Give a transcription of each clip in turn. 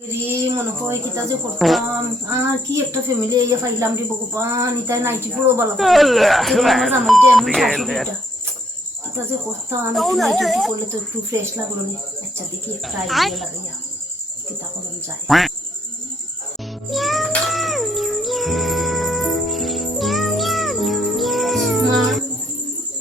মনে হয় কিতা যে করতাম আর কি একটা ফ্যামিলি ইয়া ফাইলাম রে ভগবান ইতাই নাইটি পুরো বালা আমার জামাইটা এমন শাশুড়িটা কিতা যে করতাম একটু নাইটি করলে তো একটু ফ্রেশ লাগলো রে। আচ্ছা দেখি একটা আইডিয়া লাগাইয়া কিতা করুন যায়। মা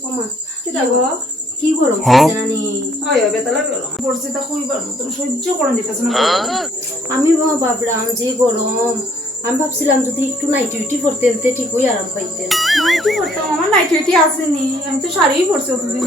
ও মা কিতা গো কি গরম আছে নানি বেতলা গরম পড়ছে তা কইবার মতন সহ্য করন দিতেছ না। আমি ভাবলাম যে গরম আমি ভাবছিলাম যদি একটু নাইটি উইটি পরতে দিতে ঠিকই আরাম পাইতেন। নাইটি পরতাম আমার নাইটি উইটি আসেনি আমি তো শাড়িই পরছি অতদিন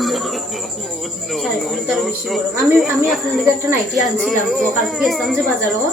শাড়ি পরলে তার বেশি গরম। আমি আপনার দিকে একটা নাইটি আনছিলাম তো কালকে গেছিলাম যে বাজারও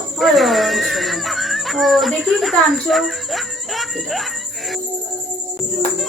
ও দেখি কিতা আনছো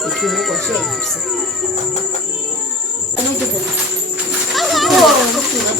দেখি বসে আইছে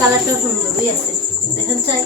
কালারটা সুন্দরই আছে দেখেন চাই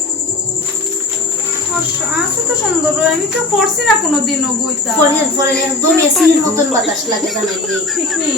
আছে তো সুন্দর। আমি তো পড়ছি না কোনোদিনও বইটা পড়েন পড়েন একদম এসির মতন বাতাস লাগে জানেন রে ঠিক নি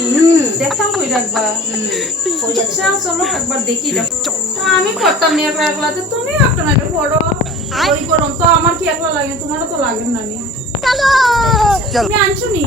দেখতাম কই রাখবা আচ্ছা চলো একবার দেখি আমি করতাম নি একলা একলাতে তুমি একটা না পড়ো ওই গরম তো আমার কি একলা লাগে তোমারও তো লাগে না নি চলো তুমি আনছো নি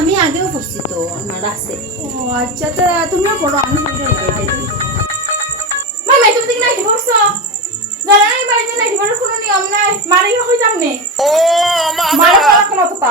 আমি আগেও পড়ছি তো আমার আছে। ও আচ্ছা তো তুমিও পড়ো আমি মামা তুমি ঠিক নাইটি পড়ছো জানাই বাড়িতে নাইটি পড়ার কোনো নিয়ম নাই মারি হইতাম নে ও মারা সারা কোন কথা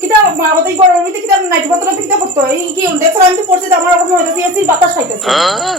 কিটা মাগতে গরমের ভিতরে কিটা নাইটি পড়তো না কিটা পড়তো এই কি দেখো আমি তো পড়ছি আমার মনে হইতাছে এসির বাতাস খাইতেছে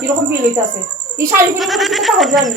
এরকম ফিল হইতাছে এই শাড়ি পরে কিটা হল জানি